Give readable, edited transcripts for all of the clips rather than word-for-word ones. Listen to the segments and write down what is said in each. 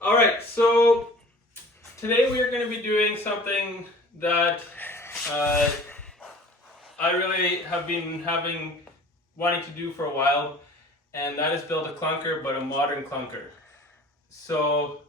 All right, so today we are going to be doing something that I really have been wanting to do for a while, and that is build a clunker, but a modern clunker. So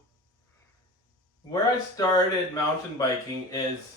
where I started mountain biking is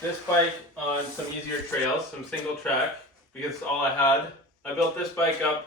this bike on some easier trails, some single track, because it's all I had. I built this bike up.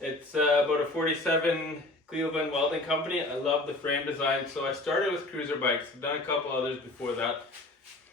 It's about a 47 Cleveland Welding company. I love the frame design, so I started with cruiser bikes. I've done a couple others before that.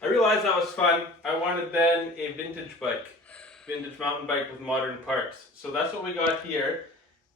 I realized that was fun. I wanted then a vintage mountain bike with modern parts. So that's what we got here.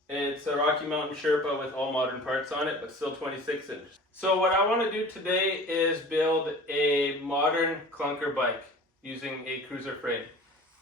It's a Rocky Mountain Sherpa with all modern parts on it, but still 26 inch. So what I want to do today is build a modern clunker bike using a cruiser frame.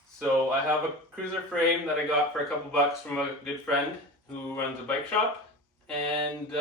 So I have a cruiser frame that I got for a couple bucks from a good friend who runs a bike shop. And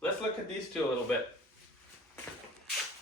let's look at these two a little bit.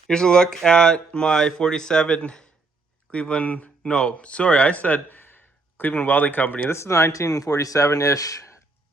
Here's a look at my 47 Cleveland Welding Company. This is the 1947-ish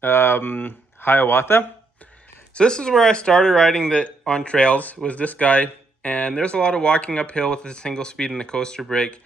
Hiawatha. So this is where I started riding on trails, was this guy. And there's a lot of walking uphill with a single speed and a coaster brake.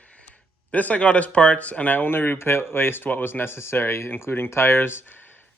This I got as parts, and I only replaced what was necessary, including tires.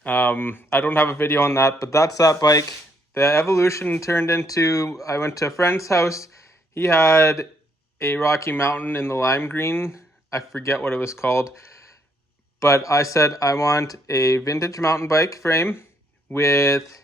I don't have a video on that, but that's that bike. The evolution turned into, I went to a friend's house. He had a Rocky Mountain in the lime green. I forget what it was called. But I said I want a vintage mountain bike frame with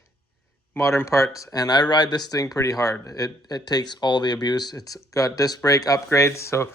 modern parts. And I ride this thing pretty hard. It takes all the abuse. It's got disc brake upgrades. So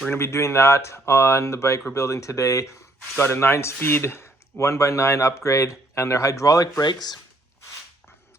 we're going to be doing that on the bike we're building today. It's got a 9-speed 1x9 upgrade, and they're hydraulic brakes.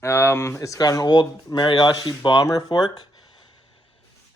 It's got an old Mariachi Bomber fork.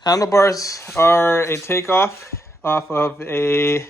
Handlebars are a takeoff off of a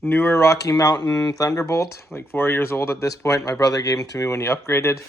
newer Rocky Mountain Thunderbolt, like 4 years old at this point. My brother gave them to me when he upgraded.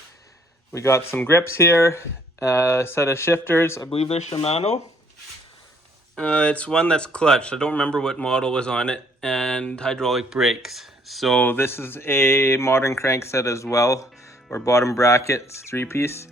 We got some grips here, a set of shifters. I believe they're Shimano. It's one that's clutched. I don't remember what model was on it, and hydraulic brakes. So this is a modern crank set as well, or bottom brackets, 3-piece,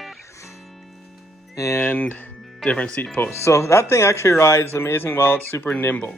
and different seat posts. So that thing actually rides amazing well. It's super nimble.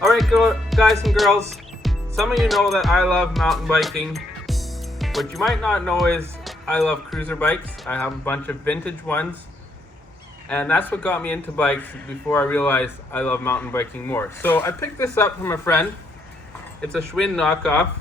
All right, guys and girls, some of you know that I love mountain biking. What you might not know is I love cruiser bikes. I have a bunch of vintage ones. And that's what got me into bikes before I realized I love mountain biking more. So I picked this up from a friend. It's a Schwinn knockoff.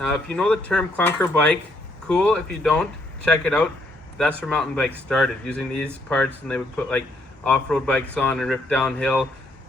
If you know the term clunker bike, cool. If you don't, check it out. That's where mountain bikes started, using these parts, and they would put like off-road bikes on and rip downhill,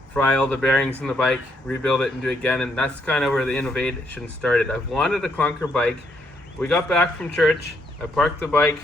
fry all the bearings in the bike, rebuild it and do it again. And that's kind of where the innovation started. I've wanted a clunker bike. We got back from church. I parked the bike.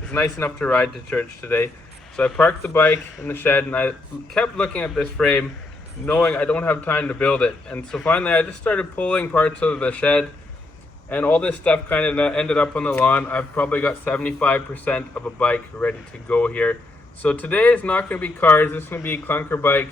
It's nice enough to ride to church today. So I parked the bike in the shed, and I kept looking at this frame, knowing I don't have time to build it. And so finally I just started pulling parts of the shed, and all this stuff kind of ended up on the lawn. I've probably got 75% of a bike ready to go here. So today is not going to be cars, it's going to be a clunker bike.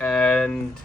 And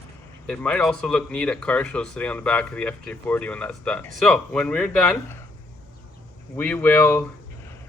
it might also look neat at car shows sitting on the back of the FJ40 when that's done. So when we're done, we will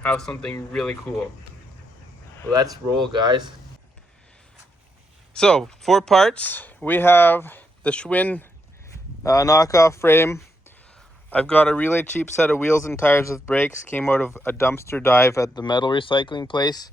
have something really cool. Let's roll, guys. So for parts, we have the Schwinn knockoff frame. I've got a really cheap set of wheels and tires with brakes. Came out of a dumpster dive at the metal recycling place.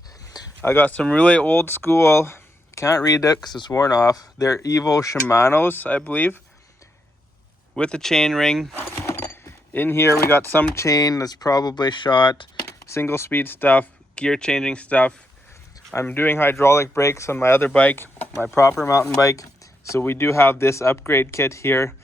I got some really old school, can't read it because it's worn off. They're Evo Shimanos, I believe, with a chain ring. In here we got some chain that's probably shot. Single speed stuff, gear changing stuff. I'm doing hydraulic brakes on my other bike, my proper mountain bike. So we do have this upgrade kit here.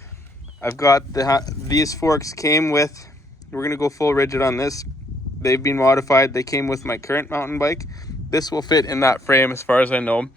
I've got these forks came with, we're gonna go full rigid on this. They've been modified. They came with my current mountain bike. This will fit in that frame as far as I know.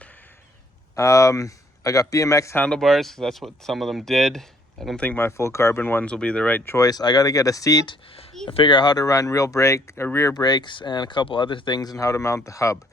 I got BMX handlebars. That's what some of them did. I don't think my full carbon ones will be the right choice. I got to get a seat. I figure out how to run rear brakes and a couple other things and how to mount the hub.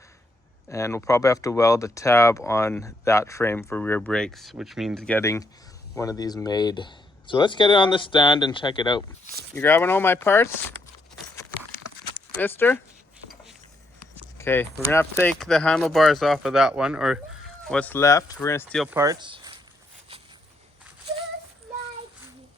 And we'll probably have to weld a tab on that frame for rear brakes, which means getting one of these made. So let's get it on the stand and check it out. You grabbing all my parts, mister? Okay, we're gonna have to take the handlebars off of that one, or what's left. We're gonna steal parts.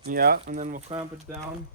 Yeah, and then we'll clamp it down.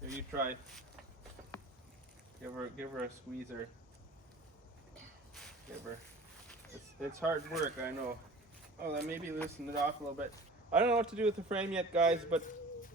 Here, you try. Give her a squeezer. Give her. It's hard work, I know. Oh, that maybe loosen it off a little bit. I don't know what to do with the frame yet, guys, but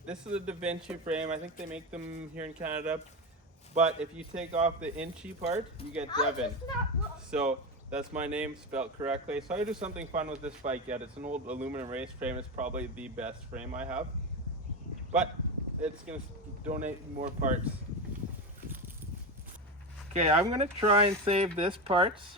this is a Da Vinci frame. I think they make them here in Canada. But if you take off the inchy part, you get Devin. So that's my name spelled correctly. So I do something fun with this bike yet. It's an old aluminum race frame. It's probably the best frame I have. But it's going to donate more parts. Okay, I'm going to try and save this parts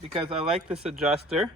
because I like this adjuster.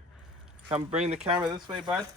Come bring the camera this way, bud.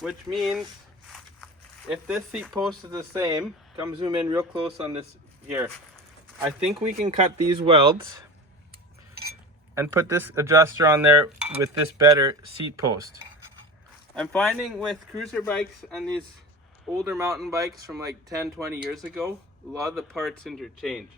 Which means if this seat post is the same, come zoom in real close on this here. I think we can cut these welds and put this adjuster on there with this better seat post. I'm finding with cruiser bikes and these older mountain bikes from like 10, 20 years ago, a lot of the parts interchange.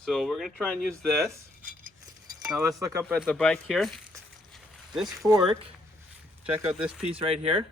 So we're gonna try and use this. Now let's look up at the bike here. This fork, check out this piece right here,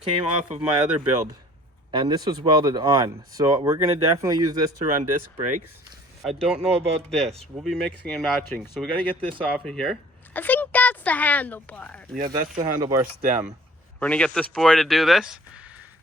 came off of my other build. And this was welded on. So we're gonna definitely use this to run disc brakes. I don't know about this. We'll be mixing and matching. So we gotta get this off of here. I think that's the handlebar. Yeah, that's the handlebar stem. We're gonna get this boy to do this.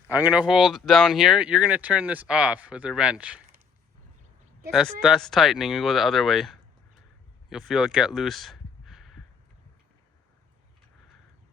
I'm gonna hold down here. You're gonna turn this off with a wrench. That's tightening. We go the other way. You'll feel it get loose.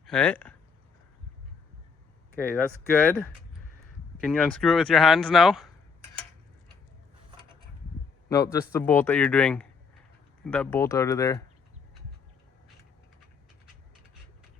Okay. Okay, that's good. Can you unscrew it with your hands now? No, just the bolt that you're doing. Get that bolt out of there.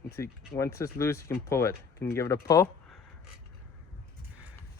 And see, once it's loose, you can pull it. Can you give it a pull?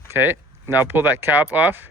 Okay, now pull that cap off.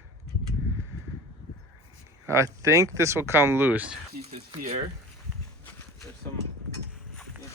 I think this will come loose. Pieces here. There's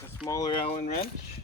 a smaller Allen wrench.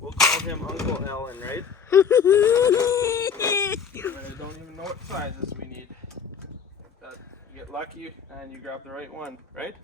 We'll call him Uncle Allen, right? I don't even know what sizes we need. Like that. You get lucky and you grab the right one, right?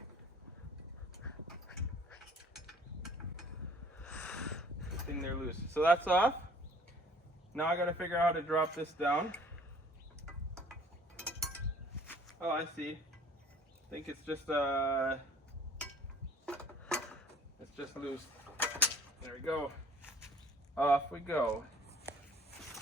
Good thing they're loose. So that's off. Now I gotta figure out how to drop this down. Oh, I see. I think it's just loose. There we go. Off we go.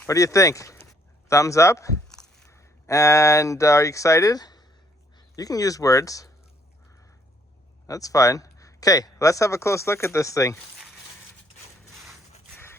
What do you think? Thumbs up? And are you excited? You can use words. That's fine. Okay, let's have a close look at this thing.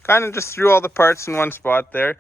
Kind of just threw all the parts in one spot there.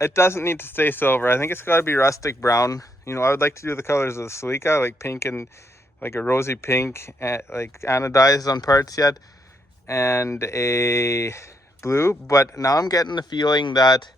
It doesn't need to stay silver. I think it's got to be rustic brown. You know, I would like to do the colors of the Celica, like pink and like a rosy pink, like anodized on parts yet, and a blue. But now I'm getting the feeling that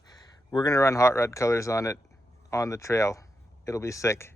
we're gonna run hot red colors on it on the trail. It'll be sick.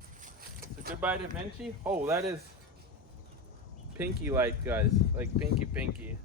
So goodbye Da Vinci. Oh, that is pinky light, guys. Like pinky.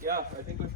Yeah, I think we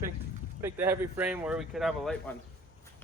picked a heavy frame where we could have a light one.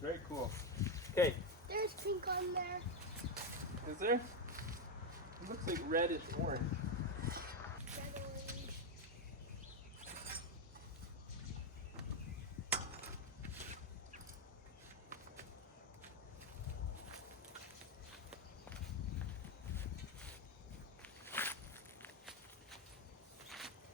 Very cool. Okay. There's pink on there. Is there? It looks like reddish orange.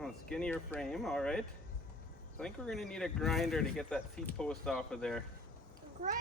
Oh, skinnier frame, all right. I think we're gonna need a grinder to get that seat post off of there. Grinder.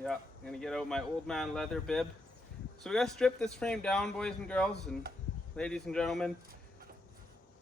Yeah, I'm gonna get out my old man leather bib. So we gotta strip this frame down, boys and girls and ladies and gentlemen,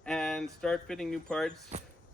and start fitting new parts.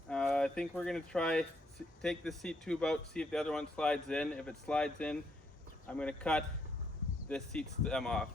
I think we're gonna try take the seat tube out, see if the other one slides in. If it slides in, I'm gonna cut this seat stem off,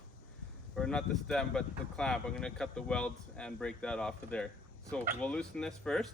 or not the stem, but the clamp. I'm gonna cut the welds and break that off of there. So we'll loosen this first.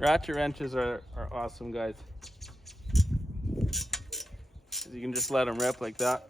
Ratchet wrenches are awesome, guys. You can just let them rip like that.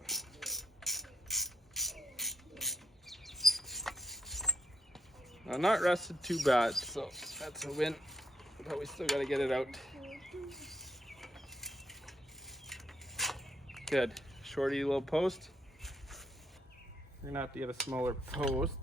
Now, not rusted too bad, so that's a win, but we still gotta get it out. Good. Shorty little post. We're gonna have to get a smaller post,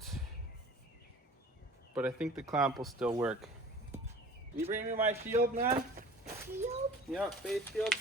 but I think the clamp will still work. Can you bring me my shield, man? Shield? Yeah, face shield.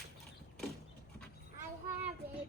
I have it.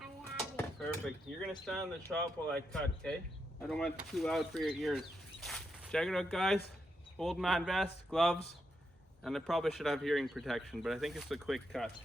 I have it. Perfect. You're gonna stand in the shop while I cut, okay? I don't want it too loud for your ears. Check it out, guys. Old man vest, gloves, and I probably should have hearing protection, but I think it's a quick cut.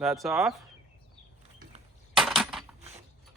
That's off.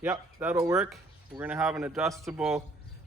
Yep, that'll work. We're gonna have an adjustable.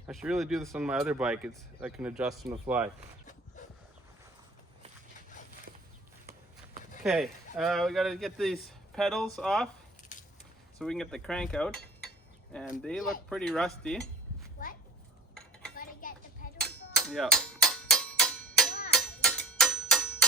I should really do this on my other bike. I can adjust on the fly. Okay, we gotta get these pedals off so we can get the crank out. And they look pretty rusty. What? Gotta get the pedals off? Yeah,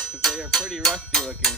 Why? because they are pretty rusty looking.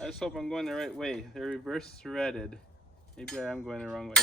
I just hope I'm going the right way. They're reverse threaded. Maybe I am going the wrong way.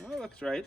Well, that looks right.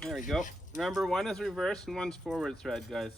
There we go. Remember, one is reverse and one's forward thread, guys.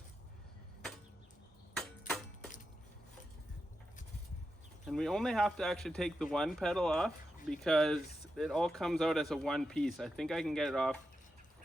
And we only have to actually take the one pedal off because it all comes out as a one piece. I think I can get it off.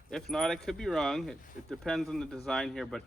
If not, I could be wrong. It depends on the design here, but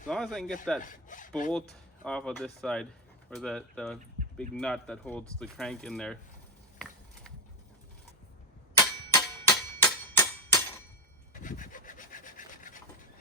as long as I can get that bolt off of this side, or the big nut that holds the crank in there.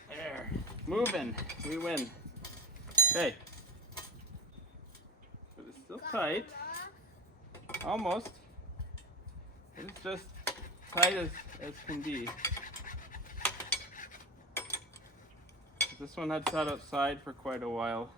There, moving, we win. Okay, but it's still tight, almost. It's just tight as can be. This one had sat outside for quite a while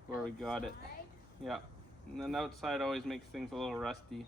before we got it. Yeah, and then outside always makes things a little rusty.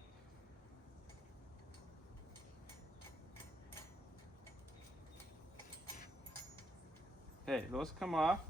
Okay, those come off,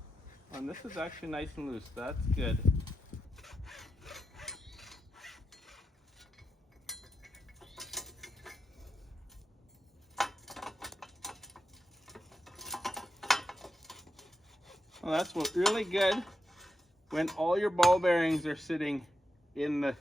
and this is actually nice and loose. That's good. Well, that's what really good when all your ball bearings are sitting in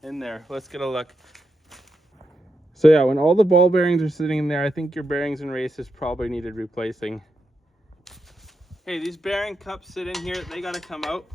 there. Let's get a look. So yeah, when all the ball bearings are sitting in there, I think your bearings and races probably needed replacing. Hey, these bearing cups sit in here. They got to come out.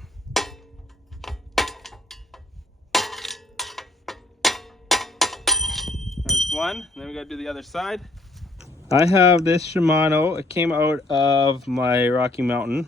There's one. And then we got to do the other side. I have this Shimano. It came out of my Rocky Mountain.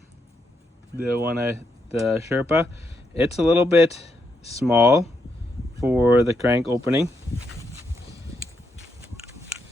The Sherpa. It's a little bit small for the crank opening.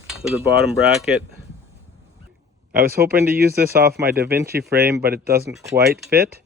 For the bottom bracket. I was hoping to use this off my Da Vinci frame, but it doesn't quite fit.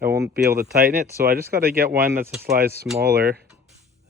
I won't be able to tighten it, so I just got to get one that's a size smaller.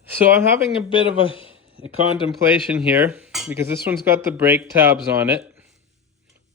So I'm having a bit of a contemplation here, because this one's got the brake tabs on it,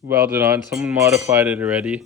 welded on. Someone modified it already.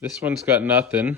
This one's got nothing.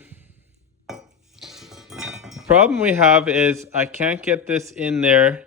The problem we have is I can't get this in there.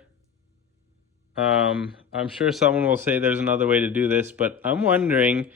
I'm sure someone will say there's another way to do this, but I'm wondering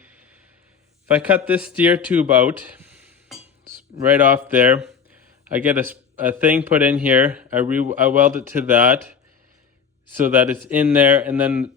if I cut this steer tube out right off there, I get a thing put in here, I weld it to that so that it's in there, and then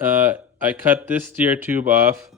I cut this steer tube off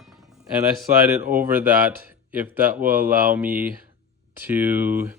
and I slide it over that, if that will allow me to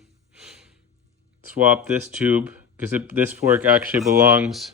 swap this tube, because this fork actually belongs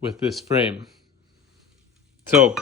with this frame. So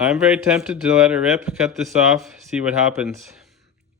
I'm very tempted to let it rip, cut this off, see what happens,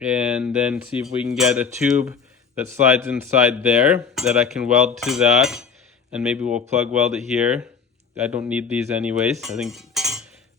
and then see if we can get a tube that slides inside there that I can weld to that, and maybe we'll plug weld it here. I don't need these anyways. I think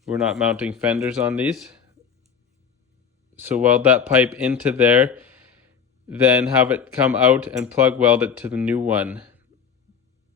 We're not mounting fenders on these. So weld that pipe into there, then have it come out and plug weld it to the new one.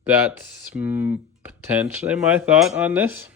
That's potentially my thought on this.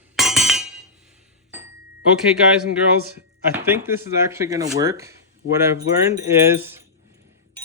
Okay, guys and girls, I think this is actually going to work. What I've learned is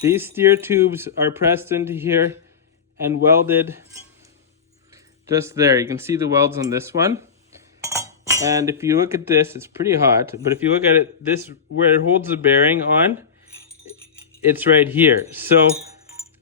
these steer tubes are pressed into here and welded just there. You can see the welds on this one. And if you look at this, it's pretty hot, but if you look at it, this where it holds the bearing on, it's right here. So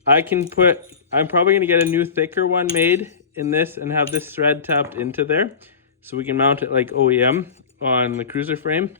I'm probably gonna get a new thicker one made in this and have this thread tapped into there so we can mount it like OEM on the cruiser frame,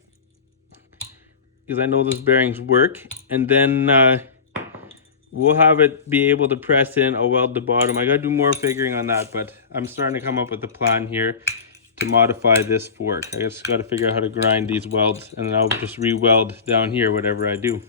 because I know those bearings work. And then we'll have it be able to press in. I'll weld the bottom. I gotta do more figuring on that, but I'm starting to come up with a plan here to modify this fork. I just gotta figure out how to grind these welds, and then I'll just re-weld down here whatever I do.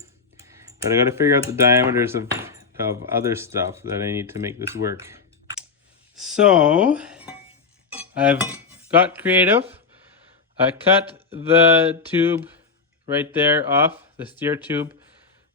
But I gotta figure out the diameters of other stuff that I need to make this work. So I've got creative. I cut the tube right there off, the steer tube.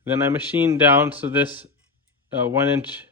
Then I machined down so this 1 inch,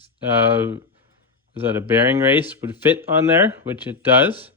is that a bearing race, would fit on there, which it does.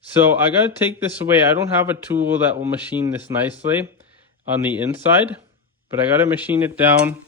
So I gotta take this away. I don't have a tool that will machine this nicely on the inside, but I gotta machine it down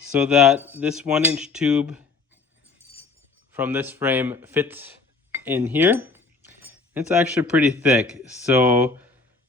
so that this 1 inch tube from this frame fits in here. It's actually pretty thick, so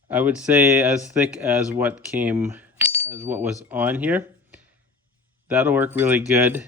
I would say as thick as what was on here. That'll work really good.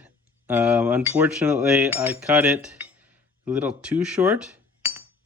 Unfortunately, I cut it a little too short,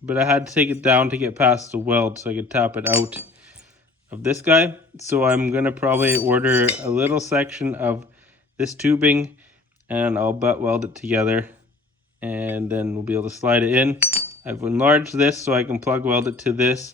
but I had to take it down to get past the weld so I could tap it out of this guy. So I'm gonna probably order a little section of this tubing and I'll butt weld it together, and then we'll be able to slide it in. I've enlarged this so I can plug weld it to this.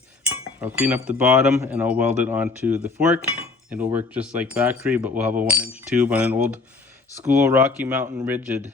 I'll clean up the bottom and I'll weld it onto the fork. It'll work just like factory, but we'll have a 1 inch tube on an old school Rocky Mountain rigid.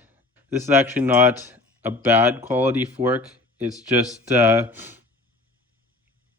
This is actually not a bad quality fork. It's just not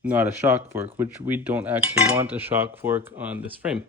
a shock fork, which we don't actually want a shock fork on this frame.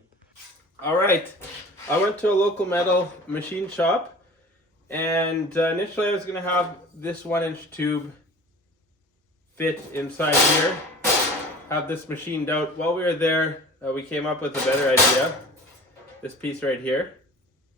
All right, I went to a local metal machine shop, and initially I was gonna have this 1 inch tube fit inside here, have this machined out. While we were there, we came up with a better idea. This piece right here,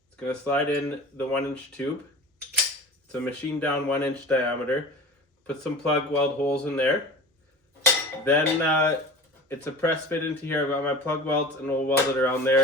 it's gonna slide in the 1 inch tube. It's a machine down 1 inch diameter. Put some plug weld holes in there. Then it's a press fit into here. I've got my plug welds and we'll weld it around there.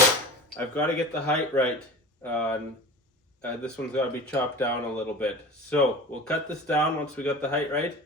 I've got to get the height right. This one's got to be chopped down a little bit. So we'll cut this down once we got the height right,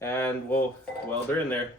and we'll weld her in there.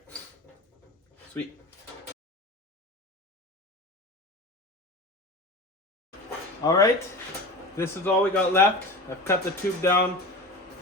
Sweet. All right, this is all we got left. I've cut the tube down.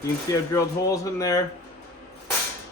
You can see I've drilled holes in there.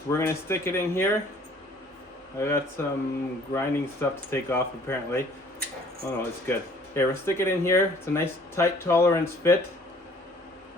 We're gonna stick it in here. I got some grinding stuff to take off apparently. Oh no, it's good. Okay, we'll stick it in here. It's a nice tight tolerance fit.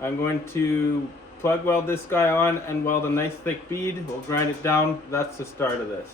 I'm going to plug weld this guy on and weld a nice thick bead. We'll grind it down. That's the start of this.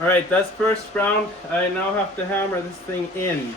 Alright, that's first round. I now have to hammer this thing in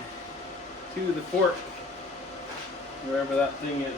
to the fork, wherever that thing is.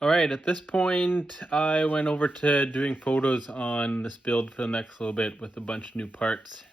Alright, at this point I went over to doing photos on this build for the next little bit with a bunch of new parts.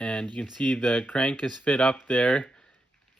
And you can see the crank is fit up there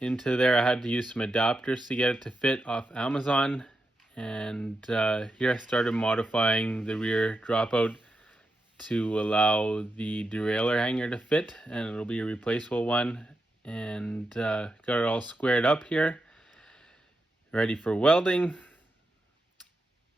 into there. I had to use some adapters to get it to fit off Amazon. And here I started modifying the rear dropout to allow the derailleur hanger to fit, and it'll be a replaceable one. And got it all squared up here, ready for welding.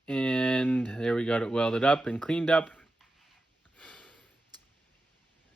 And there we got it welded up and cleaned up.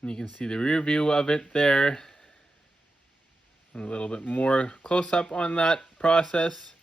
And you can see the rear view of it there. And a little bit more close up on that process.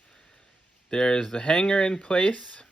There's the hanger in place.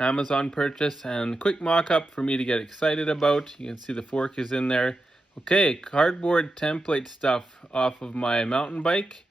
Amazon purchase, and quick mock-up for me to get excited about. You can see the fork is in there. Okay, cardboard template stuff off of my mountain bike.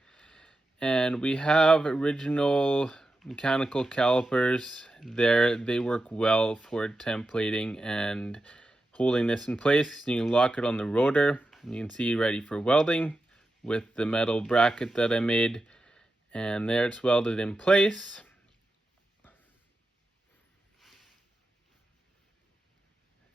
And we have original mechanical calipers there. They work well for templating and holding this in place. You can lock it on the rotor. You can see ready for welding with the metal bracket that I made. And there it's welded in place.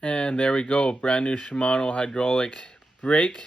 And there we go, brand new Shimano hydraulic brake.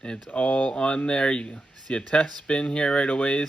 It's all on there. You see a test spin here right away.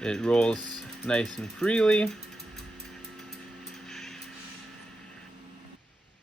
It rolls nice and freely.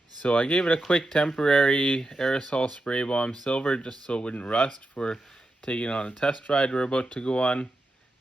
So I gave it a quick temporary aerosol spray bomb silver just so it wouldn't rust for taking on a test ride we're about to go on.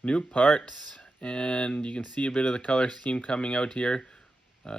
New parts, and you can see a bit of the color scheme coming out here.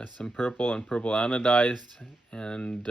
Some purple and purple anodized, and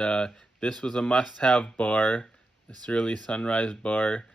this was a must-have bar, the Surly Sunrise bar.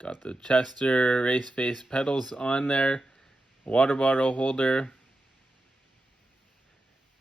Got the Chester race face pedals on there, water bottle holder,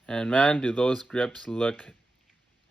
and man, do those grips look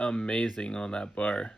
amazing on that bar.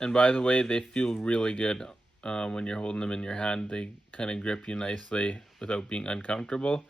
And by the way, they feel really good. When you're holding them in your hand, they kind of grip you nicely without being uncomfortable.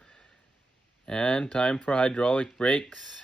And time for hydraulic brakes.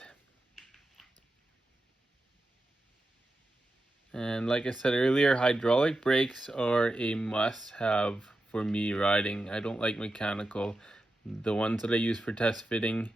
And like I said earlier, hydraulic brakes are a must-have for me riding. I don't like mechanical. The ones that I use for test fitting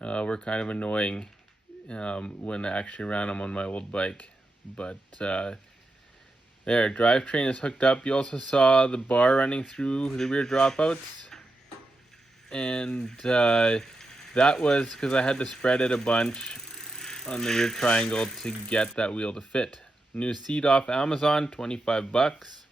were kind of annoying when I actually ran them on my old bike. But there, drivetrain is hooked up. You also saw the bar running through the rear dropouts. And that was because I had to spread it a bunch on the rear triangle to get that wheel to fit. New seat off Amazon, 25 bucks.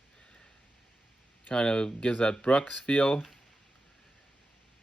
Kind of gives that Brooks feel.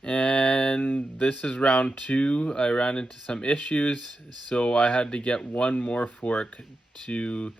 And this is round 2. I ran into some issues, so I had to get one more fork to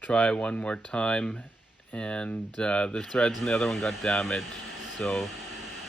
try one more time, and the threads in the other one got damaged, so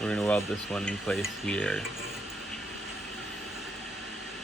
we're going to weld this one in place here.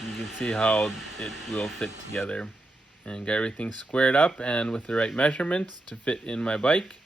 You can see how it will fit together, and get everything squared up and with the right measurements to fit in my bike.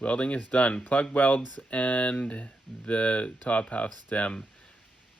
Welding is done. Plug welds and the top half stem.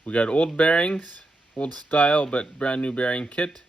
We got old bearings, old style but brand new bearing kit.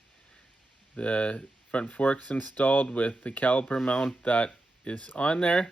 The front forks installed with the caliper mount that is on there.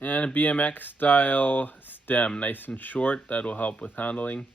And a BMX style stem, nice and short. That'll help with handling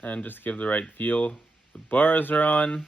and just give the right feel. The bars are on.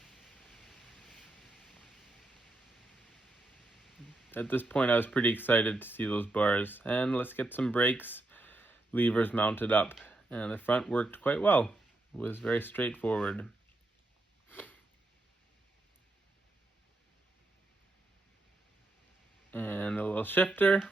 At this point I was pretty excited to see those bars. And let's get some brakes levers mounted up. And the front worked quite well. It was very straightforward. And a little shifter.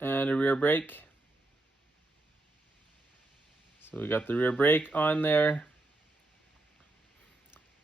And a rear brake. So we got the rear brake on there.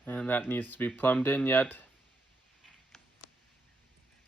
And that needs to be plumbed in yet.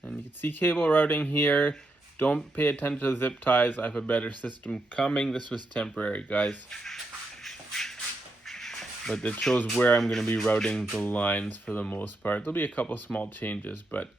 And you can see cable routing here. Don't pay attention to the zip ties. I have a better system coming. This was temporary, guys. But it shows where I'm going to be routing the lines for the most part. There'll be a couple small changes, but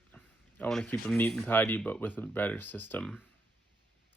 I want to keep them neat and tidy, but with a better system.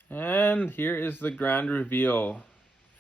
And here is the grand reveal.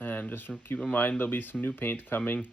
And just keep in mind there'll be some new paint coming.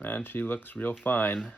Man, she looks real fine.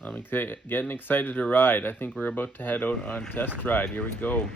I'm getting excited to ride. I think we're about to head out on a test ride. Here we go.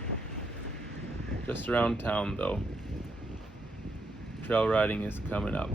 Just around town though. Trail riding is coming up.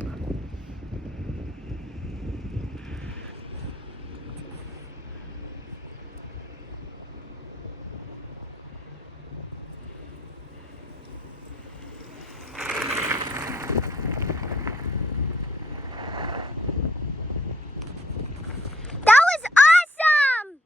That was awesome!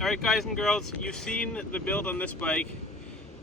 Alright guys and girls, you've seen the build on this bike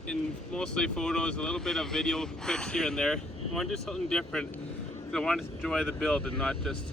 in mostly photos, a little bit of video clips here and there. I want to do something different because I want to enjoy the build and not just,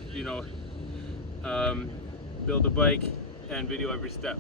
build a bike and video every step.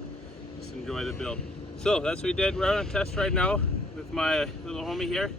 Just enjoy the build. So that's what we did. We're on a test right now with my little homie here.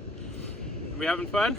Are we having fun?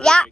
Yeah.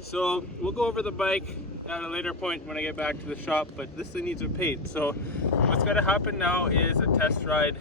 So we'll go over the bike at a later point when I get back to the shop, but this thing needs a paint. So what's going to happen now is a test ride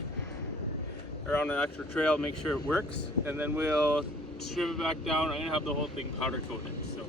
around an extra trail, make sure it works, and then we'll strip it back down. I'm going to have the whole thing powder coated. So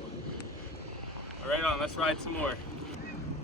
right on, let's ride some more.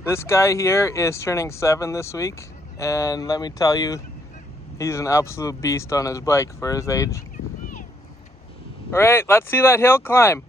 This guy here is turning 7 this week, and let me tell you, he's an absolute beast on his bike for his age. All right, let's see that hill climb.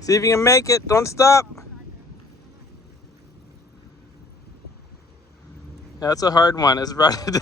See if you can make it. Don't stop. That's a hard one. It's rutted.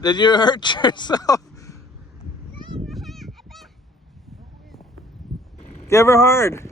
Did you hurt yourself? Give her hard.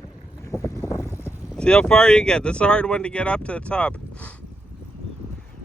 See how far you get. This is a hard one to get up to the top.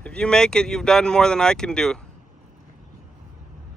If you make it, you've done more than I can do.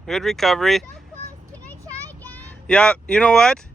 Good recovery. So close. Can I try again? Yeah, you know what?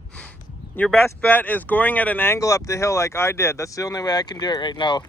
Your best bet is going at an angle up the hill like I did. That's the only way I can do it right now.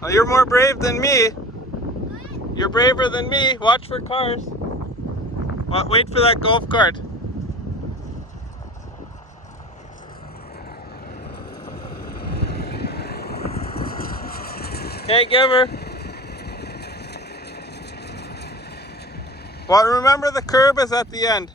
Oh, you're more brave than me. You're braver than me. Watch for cars. Wait for that golf cart. Okay, give her. Well, remember the curb is at the end.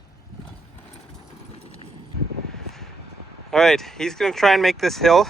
All right, he's gonna try and make this hill.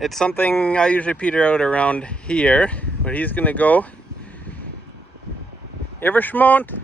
It's something I usually peter out around here, but he's gonna go. Ever schmont?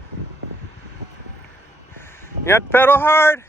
You got to pedal hard.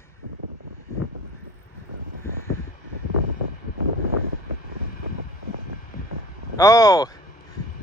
Oh,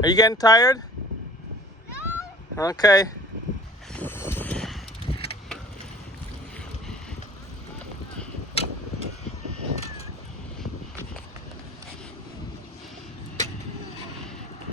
are you getting tired? No. Okay.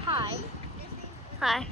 Hi. Hi.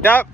Yep.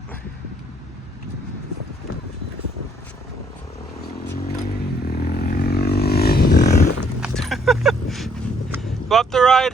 Go up the ride.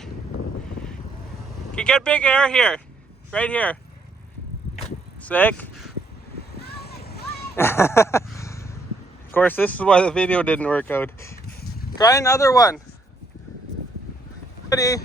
You get big air here. Right here. Sick. Of course, this is why the video didn't work out. Try another one. Ready?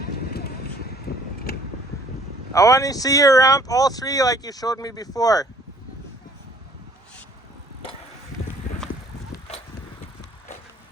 I want to see you ramp all three like you showed me before.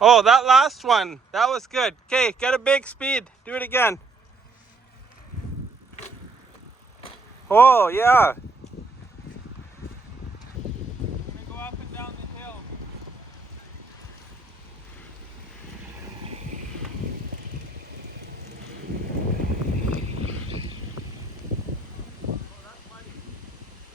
Oh, that last one. That was good. Okay, get a big speed. Do it again. Oh, yeah. Go up and down the hill.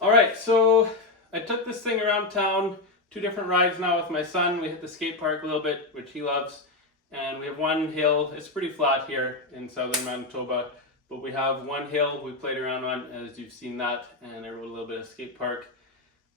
All right, so I took this thing around town, 2 different rides now with my son. We hit the skate park a little bit, which he loves, and we have one hill. It's pretty flat here in southern Manitoba, but we have one hill we played around on, as you've seen that, and I rode a little bit of skate park.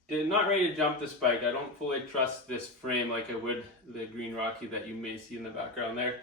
Not ready to jump this bike. I don't fully trust this frame like I would the green Rocky that you may see in the background there.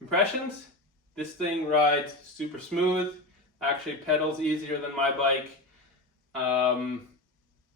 Impressions? This thing rides super smooth. Actually pedals easier than my bike.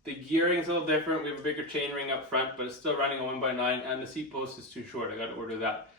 The gearing is a little different. We have a bigger chain ring up front, but it's still running a 1x9, and the seat post is too short. I got to order that.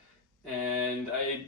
And I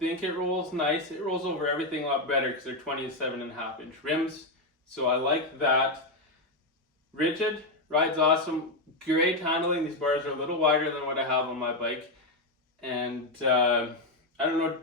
think it rolls nice. It rolls over everything a lot better because they're 27.5-inch rims. So I like that. Rigid, rides awesome. Great handling. These bars are a little wider than what I have on my bike. And I don't know,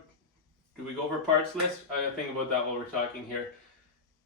do we go over parts list? I gotta think about that while we're talking here.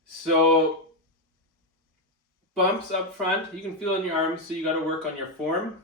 So bumps up front, you can feel in your arms, so you got to work on your form.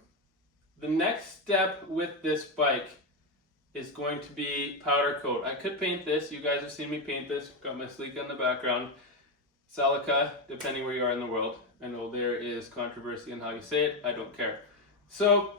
The next step with this bike is going to be powder coat. I could paint this. You guys have seen me paint this. Got my sleek on the background. Silica, depending where you are in the world. I know there is controversy on how you say it. I don't care. So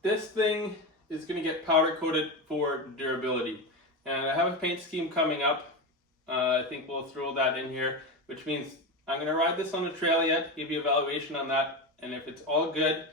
this thing is going to get powder coated for durability. And I have a paint scheme coming up. I think we'll throw that in here, which means I'm going to ride this on the trail yet, give you evaluation on that, and if it's all good,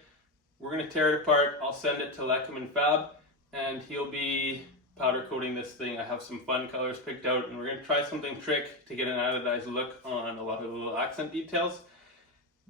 we're going to tear it apart. I'll send it to Leckham Fab, and he'll be powder coating this thing. I have some fun colors picked out, and we're going to try something trick to get an anodized look on a lot of the little accent details.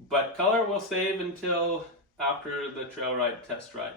But color we'll save until after the trail ride test ride.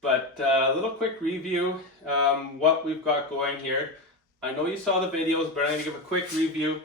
But a little quick review, what we've got going here. I know you saw the videos, but I'm going to give a quick review.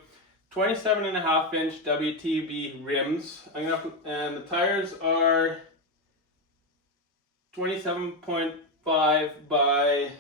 27.5-inch WTB rims. And the tires are 27.5 by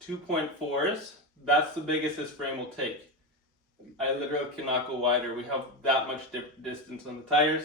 2.4s. That's the biggest this frame will take. I literally cannot go wider. We have that much distance on the tires.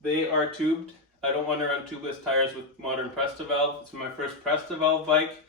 They are tubed. I don't want to run tubeless tires with modern Presta-Valve. It's my first Presta-Valve bike.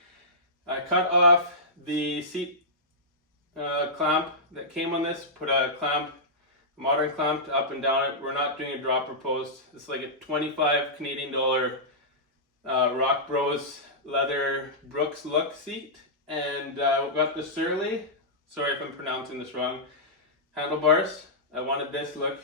I cut off the seat clamp that came on this, put a clamp, a modern clamp up and down it. We're not doing a dropper post. It's like a 25 Canadian dollar Rock Bros leather Brooks look seat. And got the Surly, sorry if I'm pronouncing this wrong, handlebars. I wanted this look.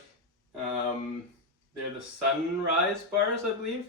They're the Sunrise bars, I believe.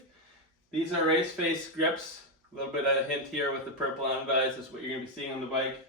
These are race face grips. A little bit of a hint here with the purple anodized. That's what you're going to be seeing on the bike.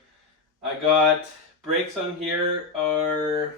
I got brakes on here are,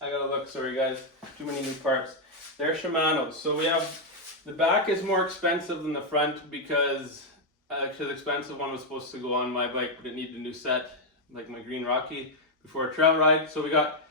I gotta look, sorry guys, too many new parts. They're Shimano's. So we have, the back is more expensive than the front because actually the expensive one was supposed to go on my bike, but it needed a new set, like my Green Rocky, before a trail ride. So we got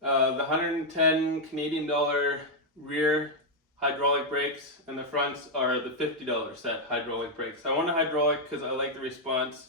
the 110 Canadian dollar rear hydraulic brakes, and the fronts are the $50 set hydraulic brakes. I want a hydraulic because I like the response,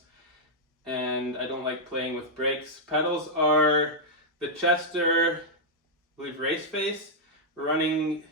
and I don't like playing with brakes. Pedals are the Chester, I believe, Race Face. We're running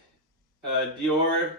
Dior,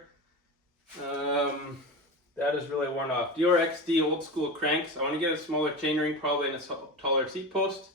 that is really worn off. Dior XD old school cranks. I want to get a smaller chainring, probably in a taller seat post.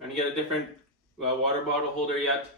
I'm going to get a different water bottle holder yet.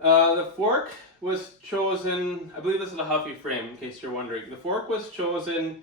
The fork was chosen, I believe this is a Huffy frame in case you're wondering. The fork was chosen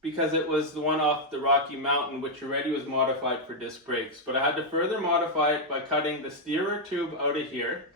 because it was the one off the Rocky Mountain, which already was modified for disc brakes. But I had to further modify it by cutting the steerer tube out of here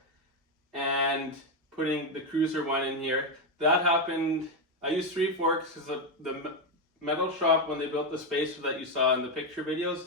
and putting the cruiser one in here. That happened, I used 3 forks because the metal shop, when they built the spacer that you saw in the picture videos,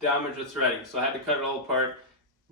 damaged the threading. So I had to cut it all apart,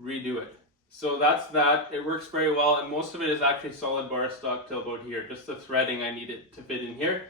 redo it. So that's that. It works very well, and most of it is actually solid bar stock till about here. Just the threading I needed to fit in here.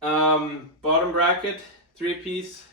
Bottom bracket, 3-piece,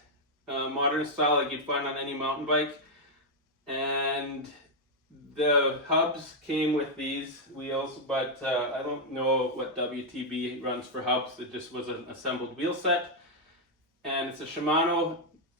modern style like you'd find on any mountain bike. And the hubs came with these wheels, but I don't know what WTB runs for hubs. It just was an assembled wheel set. And it's a Shimano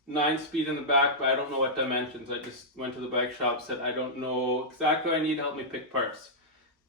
9-speed in the back, but I don't know what dimensions. I just went to the bike shop, said I don't know exactly what I need to help me pick parts.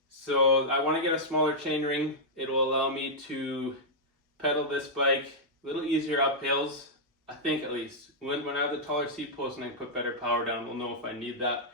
So I want to get a smaller chain ring. It will allow me to pedal this bike a little easier up hills, I think at least. When I have the taller seat post and I can put better power down, we'll know if I need that.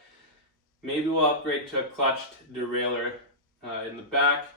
Maybe we'll upgrade to a clutched derailleur in the back.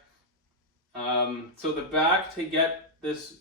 So the back, to get this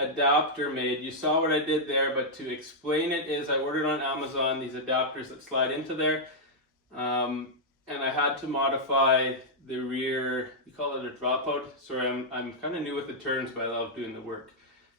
adapter made, you saw what I did there, but to explain it is I ordered on Amazon these adapters that slide into there, and I had to modify the rear, you call it a dropout? Sorry, I'm kind of new with the terms, but I love doing the work.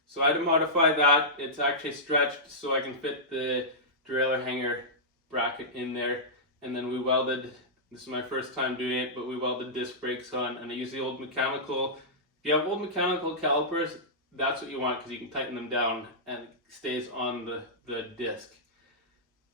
So I had to modify that. It's actually stretched so I can fit the derailleur hanger bracket in there, and then we welded, this is my first time doing it, but we welded disc brakes on, and I use the old mechanical. If you have old mechanical calipers, that's what you want, because you can tighten them down and it stays on the disc.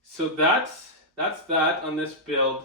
So that's that on this build.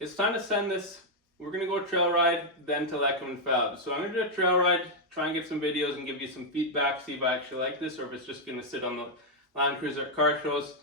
It's time to send this. We're going to go trail ride, then to Leckman Fab. So I'm going to do a trail ride, try and get some videos and give you some feedback, see if I actually like this or if it's just going to sit on the Land Cruiser at car shows.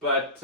But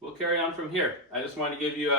we'll carry on from here. I just want to give you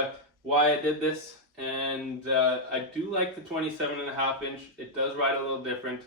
why I did this. And I do like the 27.5 inch. It does ride a little different,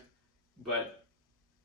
but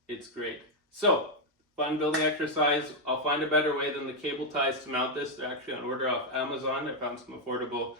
it's great. So, fun building exercise. I'll find a better way than the cable ties to mount this. They're actually on order off Amazon. I found some affordable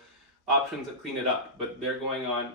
options that clean it up, but they're going on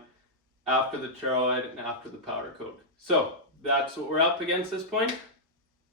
after the trail ride and after the powder coat. So, that's what we're up against this point.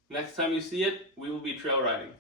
Next time you see it, we will be trail riding.